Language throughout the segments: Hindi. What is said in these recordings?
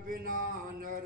बिना नर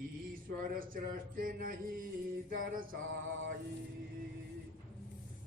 ईश्वर सृष्टि नहीं दर्शाई।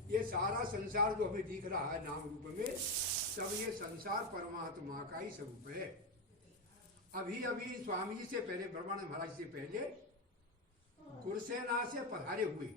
ये सारा संसार जो हमें दिख रहा है नाम रूप में, सब ये संसार परमात्मा का ही स्वरूप है। अभी अभी स्वामी जी से पहले, ब्रह्मानंद महाराज से पहले गुरुसेना से पधारे हुए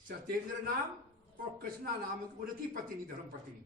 सत्येंद्र नाम और कृष्णा नाम उनकी पत्नी, धर्म पत्नी,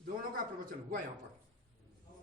दोनों का प्रवचन हुआ यहाँ पर।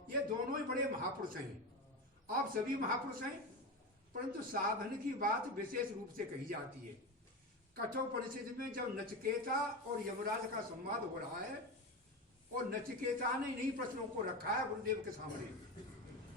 ये दोनों ही बड़े महापुरुष हैं। आप सभी महापुरुष हैं, परंतु साधन की बात विशेष रूप से कही जाती है। कठोपनिषद में जब नचिकेता और यमराज का संवाद हो रहा है और नचिकेता ने इन्हीं प्रश्नों को रखा है गुरुदेव के सामने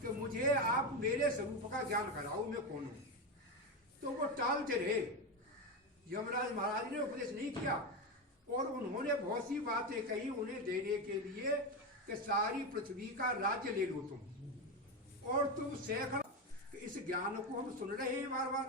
कि मुझे आप मेरे स्वरूप का ज्ञान कराओ, मैं कौन हूं। तो वो टालते रहे। यमराज महाराज ने उपदेश नहीं किया और उन्होंने बहुत सी बातें कही उन्हें देने के लिए कि सारी पृथ्वी का राज्य ले लो तुम, और तुम सैकड़ों, इस ज्ञान को हम सुन रहे हैं बार बार,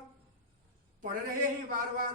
पढ़ रहे हैं बार बार,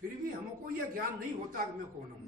फिर भी हमको यह ज्ञान नहीं होता कि मैं कौन हूं।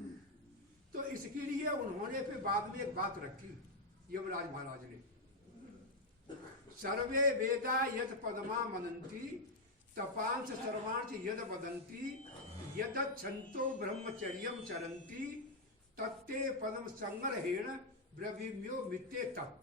तो इसके लिए उन्होंने फिर बाद में एक बात रखी यमराज महाराज ने, सर्वे वेदा यद पदमा मनंती तपांश सर्वांश यद वदंती यद छंतो ब्रह्मचर्यम चरंती तत्ते पदम संग्रहेण ब्रवीम्यो मित्ते तत्।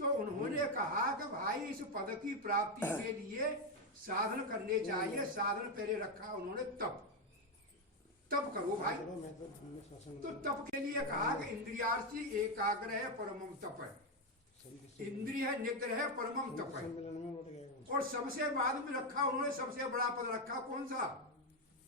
तो उन्होंने कहा कि भाई इस पद की प्राप्ति के लिए साधन करने चाहिए। साधन पहले रखा उन्होंने तप, तप करो भाई। तो तप के लिए कहा कि इंद्रियार्थी एकाग्र है परमम तप है, इंद्रिय निग्रह परमम तप है। और सबसे बाद में रखा उन्होंने सबसे बड़ा पद रखा, कौन सा?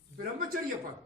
ब्रह्मचर्य पद।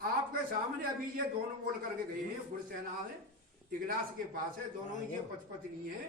आपके सामने अभी ये दोनों बोल करके गए हैं, गुरुसेना है इगलास के पास है, दोनों ये पतिपत्नी है,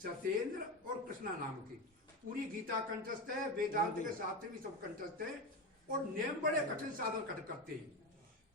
सत्येंद्र और कृष्णा नाम की। पूरी गीता कंठस्थ है, वेदांत के शास्त्र भी सब कंठस्थ है और नियम बड़े कठिन साधन करते हैं।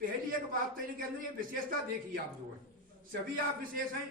पहली एक बात तो इनके अंदर ये विशेषता देखिए आप जो है, सभी आप विशेष हैं,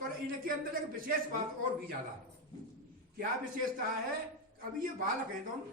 पर इनके अंदर एक विशेष बात और भी ज्यादा है। क्या विशेषता है? अभी ये बालक हैं दोनों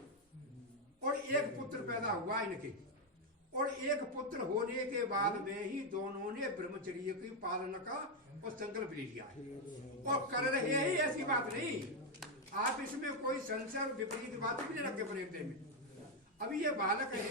और एक पुत्र पैदा हुआ इनके, और एक पुत्र होने के बाद में ही दोनों ने ब्रह्मचर्य की पालन का और संकल्प ले लिया है और कर रहे हैं। ऐसी बात नहीं, आप इसमें कोई संशय विपरीत बात भी नहीं रखे प्रेम में। अभी ये बालक है,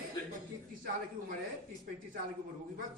30 साल की उम्र है, 30-35 साल की उम्र होगी बस।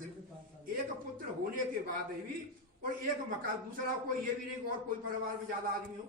एक पुत्र होने के बाद भी, और एक मकान, दूसरा कोई ये भी नहीं और कोई परिवार में ज्यादा आदमी हो,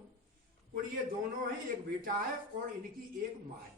और ये दोनों हैं, एक बेटा है और इनकी एक माँ है।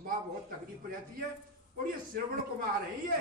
माँ बहुत तकलीफ रहती है और ये श्रवण कुमार है, ये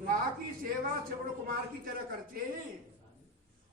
माँ की सेवा श्रवण कुमार की तरह करते हैं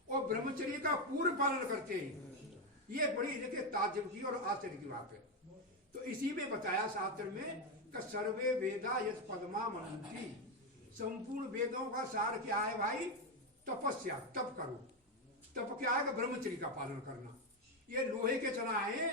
और ब्रह्मचर्य का पूर्ण पालन करते हैं। ये बड़ी इनके ताज्जुब की और आश्चर्य की बात है। तो इसी में बताया शास्त्र में कि सर्वे वेदा यद पदमा मनंती, संपूर्ण वेदों का सार क्या है भाई? तपस्या, तप करो। तप क्या है? ब्रह्मचर्य का पालन करना। ये लोहे के चना है,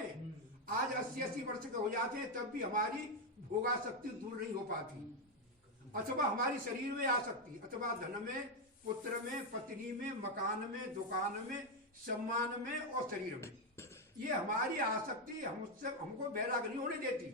आज 80-80 वर्ष के हो जाते हैं तब भी हमारी भोगासक्ति दूर नहीं हो पाती, अथवा हमारी शरीर में आसक्ति, अथवा धन में, पुत्र में, पत्नी में, मकान में, दुकान में, सम्मान में और शरीर में, ये हमारी आसक्ति हमको वैराग्य नहीं होने देती।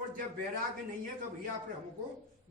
और जब वैराग्य नहीं है तो भैया फिर हमको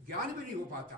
ज्ञान भी नहीं हो पाता।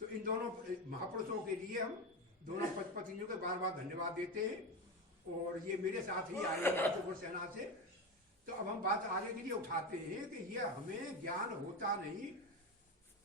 तो इन दोनों महापुरुषों के लिए हम दोनों पतियों के बार बार धन्यवाद देते हैं। और ये मेरे साथ ही आए हैं गुरुसेना से। तो अब हम बात आगे के लिए उठाते हैं कि ये हमें ज्ञान होता नहीं,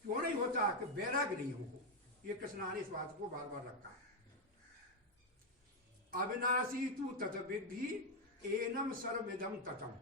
क्यों नहीं होता? कि वैराग्य नहीं हो। ये कृष्णा ने इस बात को बार बार रखा है। अविनाशी तू तत्विद्धि एनम सर्वमिदं ततम,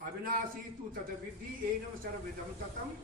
अविनाशी तू तत्विद्धि एनम सर्वमिदं ततम,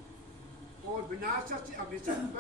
और विनाशस्य अभिसंप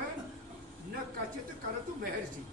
न कचित करतु महर्षि।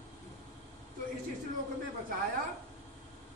तो इस श्लोक में बताया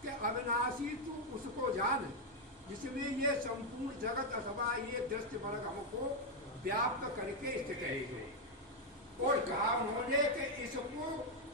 कि अविनाशी तू उसको जान जिसमें ये संपूर्ण जगत अथवा ये दृष्टि वर्ग हमको व्याप्त करके स्थित है। और कहा उन्होंने कि इसको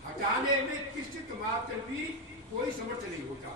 हटाने में किंचित मात्र भी कोई समर्थ नहीं होता।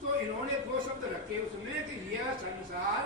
तो इन्होंने 2 शब्द रखे उसमें कि यह संसार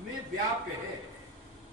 में व्याप्य है।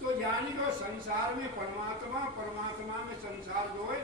तो यानी जो संसार में परमात्मा, परमात्मा में संसार जो है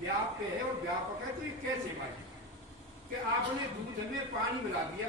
व्याप्य है और व्यापक है। तो ये कैसे भाई कि आपने दूध में पानी मिला दिया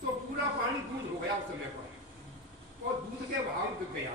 तो पूरा पानी दूध हो गया उस समय पर और दूध के भाव बिक गया,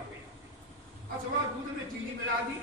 अथवा दूध में चीनी मिला दी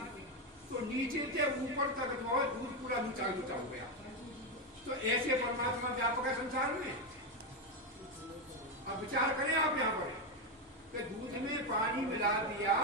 तो नीचे से ऊपर तक जो है दूध पूरा नीचा हो गया। तो ऐसे परमात्मा व्यापक है संसार में। अब विचार करें आप यहाँ पर कि दूध में पानी मिला दिया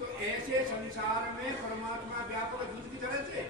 तो ऐसे संसार में परमात्मा व्यापक दूध की तरह से।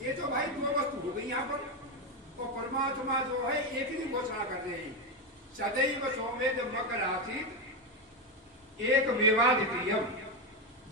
ये तो भाई दो वस्तु हो गई यहाँ पर। और परमात्मा जो है एक ही घोषणा कर रहे हैं, सदैव सौमेध मकर आसित एक मेवाद्वितीयम,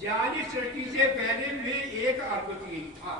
यानी सृष्टि से पहले में एक अद्वितीय था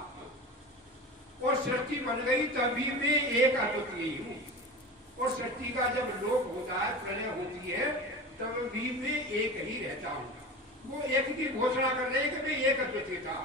और सृष्टि बन गई तभी मैं एक अद्वितीय हूँ। और सृष्टि का जब लोप होता है, प्रलय होती है, तब भी मैं एक ही रहता हूँ। वो एक की घोषणा कर रहे हैं कि मैं एक अद्वितीय था।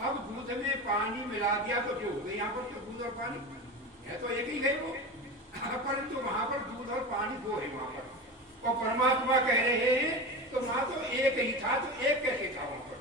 अब दूध में पानी मिला दिया तो जो हो गई यहाँ पर, तो दूध और पानी है तो एक ही है वो, परंतु वहां पर दूध और पानी दो है वहां पर। और परमात्मा कह रहे हैं तो वहां तो एक ही था, तो एक कैसे था वहां पर?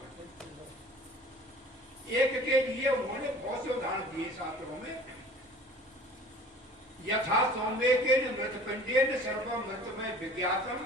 एक के लिए उन्होंने बहुत से उदाहरण दिए शास्त्रों में। यथा सौम्य के मृतपिंडे न सर्वमृतमय विज्ञातम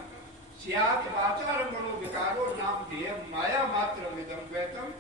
स्यात् वाचारंभो विकारो नाम देह माया मात्र विदम द्वैतम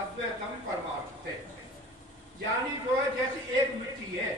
अद्वैतम परमार्थ। यानी जो है जैसे एक मिट्टी है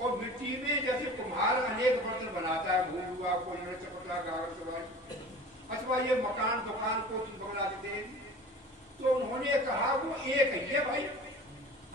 और मिट्टी में जैसे कुम्हार अनेक बर्तन बनाता है, भूल हुआ, कोई चपटा, गागर सवारी, अथवा ये मकान दुकान को बंगला देते हैं, तो उन्होंने कहा वो एक ही है भाई।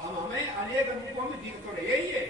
हम हमें अनेक रूपों में दिख तो रहे ही है,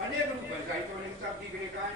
अनेक रूप है तो अनेक सब दिख रहे का है,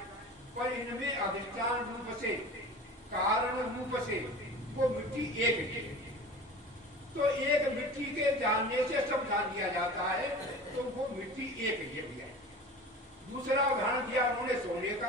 पर इनमें अधिष्ठान रूप से, कारण रूप से वो मिट्टी एक ही है। तो एक मिट्टी के जानने से सब जान लिया जाता है, तो वो मिट्टी एक ही है। दूसरा उदाहरण दिया उन्होंने सोने का।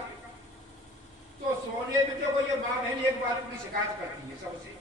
तो सोने में देखो ये माँ बहन एक बात की शिकायत करती है सबसे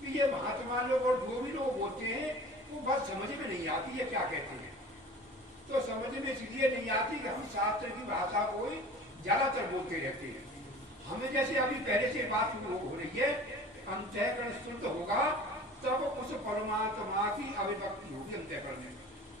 कि ये महात्मा लोग और जो भी लोग बोलते हैं वो बात समझ में नहीं आती है क्या कहते हैं। तो समझ में इसलिए नहीं आती कि हम शास्त्र की भाषा को ही ज्यादातर बोलते रहते हैं। हमें जैसे अभी पहले से बात हो रही है, अंतःकरण शुद्ध होगा तब उस परमात्मा की अभिव्यक्ति होगी अंतःकरण में।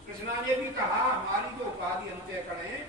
कृष्णा ने भी कहा हमारी जो उपाधि अंतःकरण है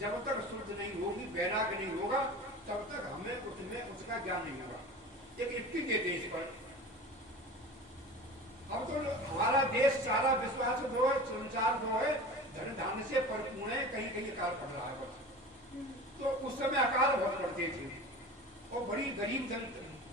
जब तक शुद्ध नहीं होगी, वैराग्य नहीं होगा, तब तक हमें उसमें उसका ज्ञान नहीं होगा। एक युक्ति के देश पर अब तो हमारा देश सारा विश्वास जो है, संसार जो है धन धान्य से परिपूर्ण है, कहीं कहीं अकाल पड़ रहा है बस। तो उस समय अकाल बहुत पड़ते थे और बड़ी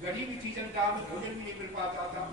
गरीबी थी जनता में, भोजन भी नहीं मिल पाता था।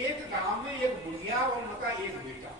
एक गांव में एक बुढ़िया और उनका एक बेटा,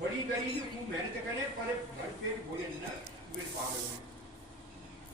बड़ी गरीबी, खूब मेहनत करे पर घर पे भोजन न मिल पा रहे।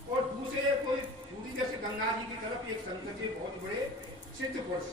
और दूसरे कोई पूरी जैसे गंगा जी की तरफ एक संत थे बहुत बड़े सिद्ध पुरुष,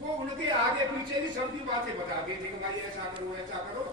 वो उनके आगे पीछे भी सब बातें बताते थे कि भाई ऐसा करो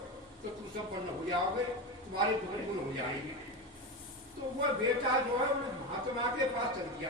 तो तुम संपन्न हो जाओगे, तुम्हारे दुख दूर हो जाएंगे। तो वो बेटा जो है महात्मा के पास चल गया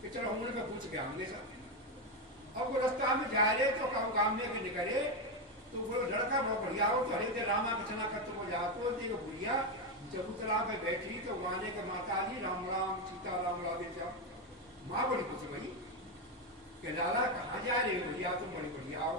कि चलो हम उनका पूछ गया हमेशा। अब वो रास्ता में जा रहे तो गाँव में निकले तो वो लड़का बहुत बढ़िया हो, तो हरे रामा कृष्णा करते हो जातो देखो भैया चबूतरा पे बैठी तो गाने के माता जी राम राम सीता राम राधे श्याम। माँ बड़ी खुश भई कि लाला कहाँ जा रहे हो भैया, तुम बड़ी बढ़िया हो।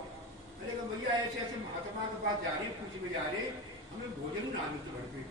अरे भैया ऐसे ऐसे महात्मा के पास जा रहे, पूछ में जा रहे, हमें भोजन ना मिलते घर पे।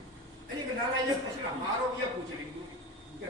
अरे लाला ये प्रश्न हमारा भैया पूछ रही हूँ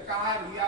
कहा है भैया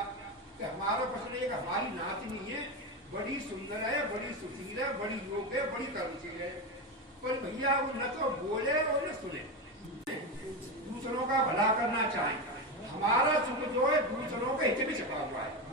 कि हमारा प्रश्न एक हमारी नातनी है, बड़ी सुंदर है, बड़ी सुशील है, बड़ी योग्य है, बड़ी कर्मशील है, पर भैया वो न तो बोले और न सुने, दूसरों का भला करना चाहें। हमारा सुख जो है दूसरों के हित में छिपा हुआ है।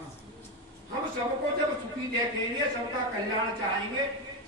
हम सबको जब सुखी देखेंगे, सबका कल्याण चाहेंगे,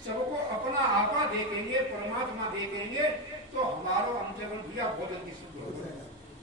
सबको अपना आपा देखेंगे, परमात्मा देखेंगे, तो हमारा अंतःकरण भैया बहुत जल्दी शुद्ध होगा,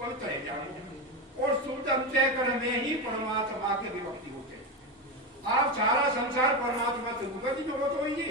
पवित्र रह जाएंगे। और शुद्ध अंतःकरण में ही परमात्मा के विभक्ति होते हैं। आप सारा संसार परमात्मा से विभक्ति में हो तो ही,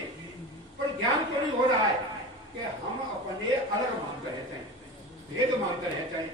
पर ज्ञान तो नहीं हो रहा है कि हम अपने अलग मानते रहते हैं, भेद मानते रहते हैं।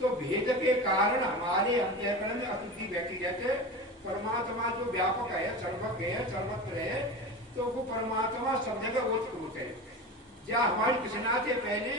तो भेद के कारण हमारे अंतःकरण में अशुद्धि बैठी रहते। परमात्मा जो व्यापक है, सर्वज्ञ है, सर्वत्र है, तो वो परमात्मा सब जगह ओत होते हैं। जहाँ हमारी कृष्णा से पहले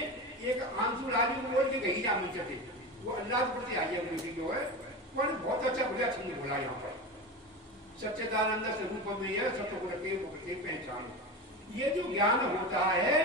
एक आंसू लाली बोल के गही जा मंच थे, वो अल्लाह के प्रति आई है जो है, पर बहुत अच्छा बढ़िया छंद बोला यहाँ पर। सच्चिदानंद स्वरूप में यह सत्य गुण के पहचान, ये जो ज्ञान होता है,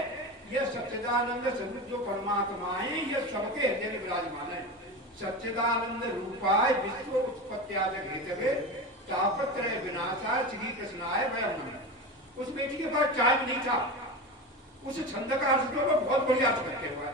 यह सच्चिदानंद स्वरूप जो परमात्मा है, यह सबके हृदय में विराजमान है। सच्चिदानंद रूपाय विश्व उत्पत्त्यादि हेतवे तापत्रय विनाशाय श्री कृष्णाय वयम्। उस बेटी के पास चाय नहीं था, उस छंद का अर्थ तो बहुत बढ़िया अर्थ करते हुआ है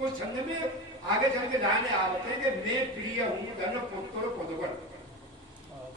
उस छंद में आगे चल के लाने आते हैं कि मैं प्रिय हूँ धन पुत्र पदवर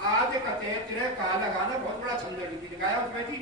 आदि कते काल गाना, बहुत बड़ा छंद गाया उसमें जी।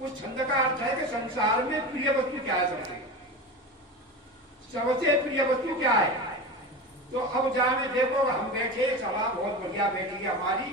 उस छंद का अर्थ है कि संसार में प्रिय वस्तु क्या है, सबसे प्रिय वस्तु क्या है। तो अब जहाँ में देखो हम बैठे, सभा बहुत बढ़िया बैठी है हमारी,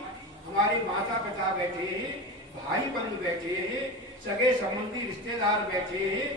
हमारे माता पिता बैठे हैं, भाई बंधु बैठे हैं, सगे संबंधी रिश्तेदार बैठे हैं,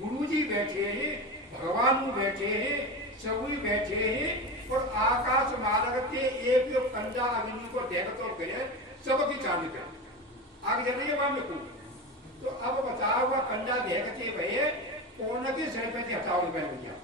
गुरुजी बैठे हैं, भगवान बैठे हैं, सभी बैठे हैं, और आकाश मार्ग के एक जो कंजा अग्नि को देख तो गिरे सबकी चांदी पे आग जल रही है वहां में को। तो अब बताओ वह कंजा देखते भैया कौन के सिर पे हटाओ रुपए भैया,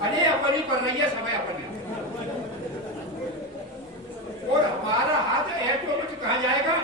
अरे अपनी पर रही है समय अपनी, और हमारा हाथ ऐटो में कहा जाएगा,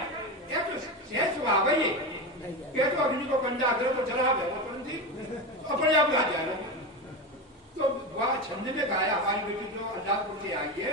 ये तो सहज स्वभाव है ये तो अग्नि को कंजा अग्र को जला है वो तुरंत अपने आप आ जाएगा। तो वह छंद में गाया हमारी बेटी जो अल्लाहपुर से आई है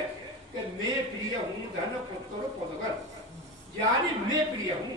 कि मैं प्रिय हूँ धन पुत्र पदवर, यानी मैं प्रिय हूँ।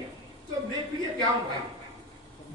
तो मैं प्रिय क्या हूँ भाई,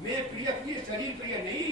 मैं प्रिय शरीर प्रिय नहीं।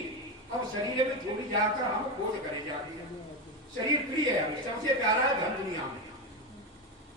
अब शरीर में थोड़ी जाकर हम खोज करे जाते हैं, शरीर प्रिय है हमें, सबसे प्यारा है धन दुनिया में।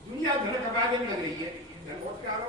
दुनिया धन कमाने में लग रही है, धन बहुत प्यारा।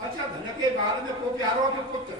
अच्छा धन के बाद में को प्यारा हो पुत्र,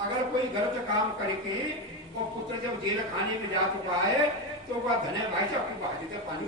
अगर कोई गलत काम करके और पुत्र जब जेल खाने में जा चुका है तो वह धन भाई से आपको बहा देते पानी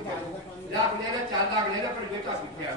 लाख ले रहा 4 लाख ले रहा पर बेटा सूख गया।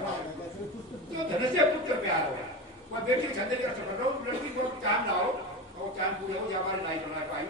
तो धन से पुत्र प्यार हो, वह बेटी छंदे कर सकता हूँ, लड़की को टाइम लाओ और टाइम पूरे हो जाए हमारी लाइफ बना पाई।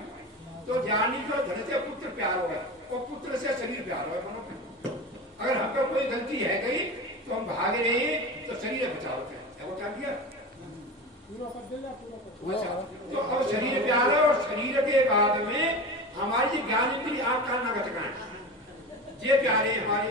तो जानी जो धन से पुत्र प्यार हो और पुत्र से शरीर प्यार हो। अगर हमको कोई गलती है गई तो हम भाग रहे हैं तो शरीर बचाओ वो क्या किया। तो अब शरीर प्यार है, और शरीर के बाद में हमारी ज्ञान इंद्रिय आंख कान नाक चकान ये प्यारे हमारे,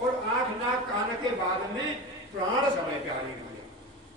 और आंख नाक कान के बाद में प्राण समय प्यारे हमारे।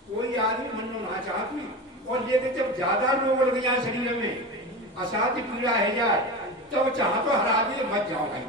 कोई आदमी मन में ना चाहती, और लेकिन जब ज्यादा लोग लग जाए शरीर में असाध्य पीड़ा है जाए तब चाह तो हरा दिए मत जाओ भाई।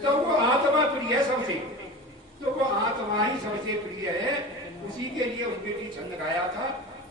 तो वो आत्मा प्रिय है सबसे, तो वो आत्मा ही सबसे प्रिय है। उसी के लिए उस बेटी छंद गाया था।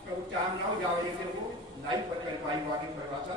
तो टाइम ना हो जाओ, वो लाइव पर कर पाई वाली परिभाषा।